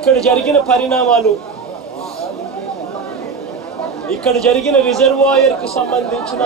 ఇక్కడ జరిగిన పరిణామాలు, ఇక్కడ జరిగిన రిజర్వాయర్కు సంబంధించిన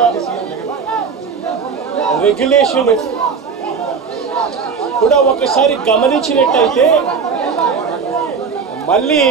రెగ్యులేషన్ కూడా ఒకసారి గమనించినట్టయితే మళ్ళీ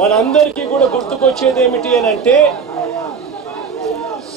మనందరికీ కూడా గుర్తుకొచ్చేది ఏమిటి అని అంటే,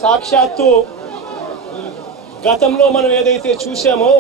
సాక్షాత్తు గతంలో మనం ఏదైతే చూసామో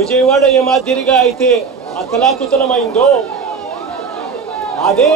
విజయవాడ ఏ మాదిరిగా అయితే అతలాకుతలమైందో అదే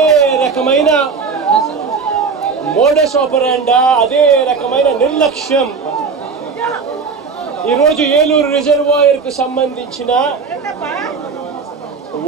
రకమైన మోడస్ ఆపరాండా, అదే రకమైన నిర్లక్ష్యం ఈరోజు ఏలూరు రిజర్వాయర్కు సంబంధించిన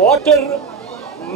వాటర్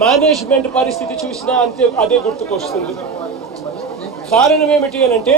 మేనేజ్మెంట్ పరిస్థితి చూసినా అంతే అదే గుర్తుకొస్తుంది. కారణం ఏమిటి అని అంటే,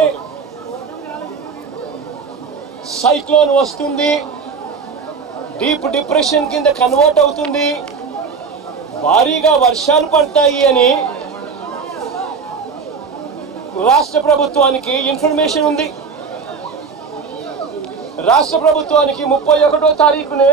సైక్లోన్ వస్తుంది, డీప్ డిప్రెషన్ కింద కన్వర్ట్ అవుతుంది, భారీగా వర్షాలు పడతాయి అని రాష్ట్ర ప్రభుత్వానికి ఇన్ఫర్మేషన్ ఉంది. రాష్ట్ర ప్రభుత్వానికి 31వ తారీఖునే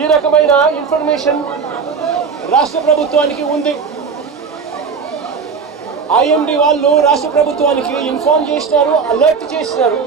ఈ రకమైన ఇన్ఫర్మేషన్ రాష్ట్ర ప్రభుత్వానికి ఉంది. ఐఎండి వాళ్ళు రాష్ట్ర ప్రభుత్వానికి ఇన్ఫార్మ్ చేసినారు, అలర్ట్ చేసినారు.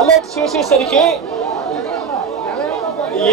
అలర్ట్ చేసేసరికి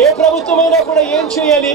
ఏ ప్రభుత్వమైనా కూడా ఏం చేయాలి,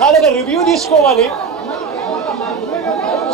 కాలేదా రివ్యూ తీసుకోవాలి,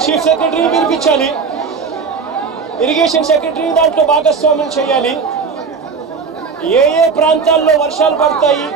చీఫ్ సెక్రటరీని పిలిపించాలి, ఇరిగేషన్ సెక్రటరీని దాంట్లో భాగస్వామ్యం చేయాలి, ఏ ఏ ప్రాంతాల్లో వర్షాలు పడతాయి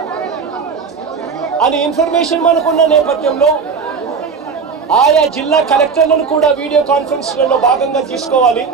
అని ఇన్ఫర్మేషన్ మనకున్న నేపథ్యంలో ఆయా జిల్లా కలెక్టర్లను కూడా వీడియో కాన్ఫరెన్స్లలో భాగంగా తీసుకోవాలి.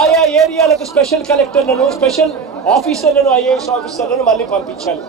ఆయా ఏరియాలకు స్పెషల్ కలెక్టర్లను, స్పెషల్ ఆఫీసర్లను, ఐఏఎస్ ఆఫీసర్లను మళ్ళీ పంపించాలి.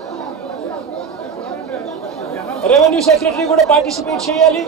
రెవెన్యూ సెక్రటరీ కూడా పార్టిసిపేట్ చేయాలి,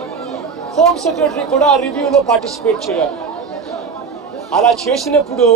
హోమ్ సెక్రటరీ కూడా ఆ రివ్యూలో పార్టిసిపేట్ చేయాలి. అలా చేసినప్పుడు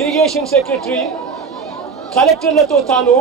ఇరిగేషన్ సెక్రటరీ కలెక్టర్లతో తాను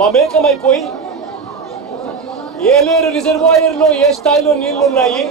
మమేకమైపోయి ఏలేరు రిజర్వాయర్లో ఏ స్థాయిలో నీళ్లున్నాయి,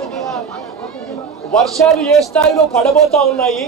వర్షాలు ఏ స్థాయిలో పడబోతా ఉన్నాయి,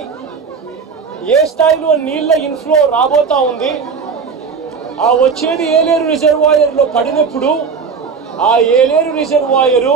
ఏ స్థాయిలో నీళ్ల ఇన్ఫ్లో రాబోతా ఉంది, ఆ వచ్చేది ఏలేరు రిజర్వాయర్లో పడినప్పుడు ఆ ఏలేరు రిజర్వాయరు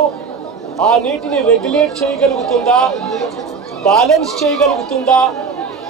ఆ నీటిని రెగ్యులేట్ చేయగలుగుతుందా, బ్యాలెన్స్ చేయగలుగుతుందా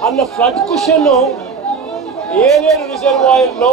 అన్న ఫ్లడ్ కుషన్ ఏలేరు రిజర్వాయర్లో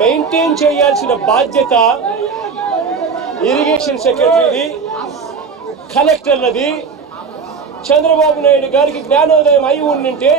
మెయింటైన్ చేయాల్సిన బాధ్యత ఇరిగేషన్ సెక్రటరీది, కలెక్టర్లది. చంద్రబాబు నాయుడు గారికి జ్ఞానోదయం అయి ఉండింటే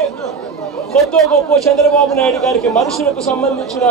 కొద్దో గొప్ప చంద్రబాబు నాయుడు గారికి మనుషులకు సంబంధించిన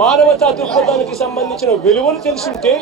మానవతా దృక్పథానికి సంబంధించిన విలువలు తెలుసుంటే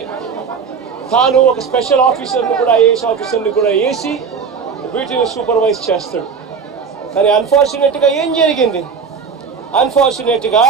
తాను ఒక స్పెషల్ ఆఫీసర్ని కూడా, ఐఏఎస్ ఆఫీసర్ని కూడా వేసి వీటిని సూపర్వైజ్ చేస్తాడు. కానీ అన్ఫార్చునేట్గా ఏం జరిగింది, అన్ఫార్చునేట్గా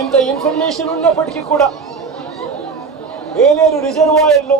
ఇంత ఇన్ఫర్మేషన్ ఉన్నప్పటికీ కూడా ఏలేరు రిజర్వాయర్లో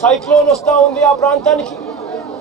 సైక్లోన్ వస్తూ ఉంది, ఆ ప్రాంతానికి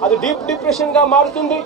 అది డీప్ డిప్రెషన్గా మారుతుంది,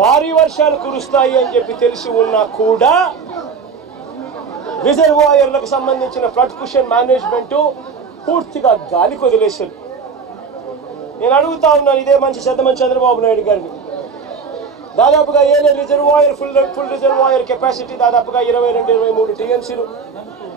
భారీ వర్షాలు కురుస్తాయి అని చెప్పి తెలిసి ఉన్నా కూడా రిజర్వాయర్లకు సంబంధించిన ఫ్లడ్ కుషన్ మేనేజ్మెంట్ పూర్తిగా గాలికి వదిలేశారు. నేను అడుగుతా ఉన్నాను ఇదే మంచి మంచి చంద్రబాబు నాయుడు గారిని, దాదాపుగా Yeleru reservoir full reservoir capacity దాదాపుగా 22-23 టీఎంసీలు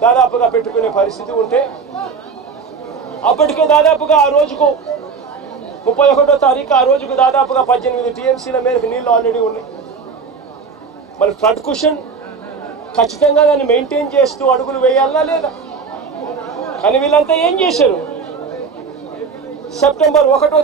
దాదాపుగా పెట్టుకునే పరిస్థితి ఉంటే అప్పటికే దాదాపుగా ఆ రోజుకు 31వ తారీఖు ఆ రోజుకు దాదాపుగా 18 టీఎంసీల మేరకు నీళ్లు ఆల్రెడీ ఉన్నాయి. మరి ఫ్లడ్ కుషన్ ఖచ్చితంగా దాన్ని మెయింటైన్ చేస్తూ అడుగులు వేయాలా లేదా? కానీ వీళ్ళంతా ఏం చేశారు, సెప్టెంబర్ 1వ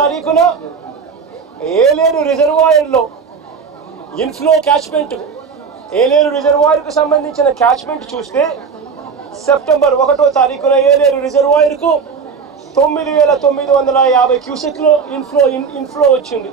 తారీఖున ఏలేరు రిజర్వాయర్లో ఇన్ఫ్లో క్యాచ్మెంట్, ఏలేరు రిజర్వాయర్కు సంబంధించిన క్యాచ్మెంట్ చూస్తే సెప్టెంబర్ 1వ తారీఖున ఏలేరు రిజర్వాయర్కు 9,950 క్యూసెక్లు ఇన్ఫ్లో వచ్చింది.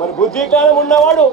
మరి బుద్ధి జ్ఞానం ఉన్నవాడు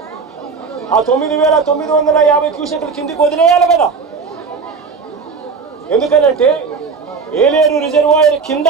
ఆ 9,950 క్యూసెక్లు కిందికి వదిలేయాలి కదా. ఎందుకనంటే ఏలేరు రిజర్వాయర్ కింద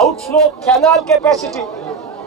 అవుట్ఫ్లో కెనాల్ కెపాసిటీ,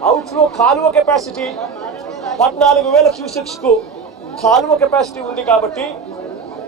అవుట్ఫ్లో కాలువ కెపాసిటీ 14,000 క్యూసెక్స్కు కాలువ కెపాసిటీ ఉంది. కాబట్టి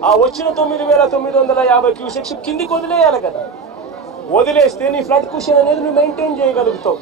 ఆ వచ్చిన 9,950 క్యూసెక్స్ కిందికి వదిలేయాలి కదా. వదిలేస్తే నీ ఫ్లడ్ కుషన్ అనేది నువ్వు మెయింటైన్ చేయగలుగుతావు.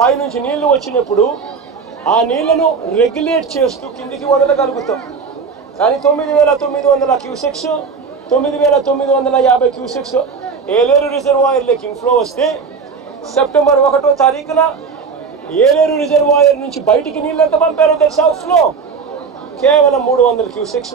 పైనుంచి నీళ్లు వచ్చినప్పుడు ఆ నీళ్లను రెగ్యులేట్ చేస్తూ కిందికి వదలగలుగుతాం. కానీ 9,900 క్యూసెక్స్ 9,950 క్యూసెక్స్ ఏలేరు రిజర్వాయర్లోకి ఇన్ఫ్లో వస్తే సెప్టెంబర్ 1వ తారీఖున ఏలేరు రిజర్వాయర్ నుంచి బయటికి నీళ్ళు ఎంత పంపారో తెలుసా? ఫ్లో కేవలం 300 క్యూసెక్స్.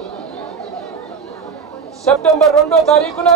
సెప్టెంబర్ 2వ తారీఖున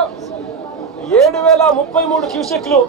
7,033 క్యూసెక్లు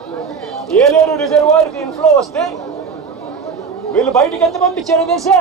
ఏలేరు రిజర్వాయర్కి ఇన్ఫ్లో వస్తే వీళ్ళు బయటికి ఎంత పంపించారో తెలుసా?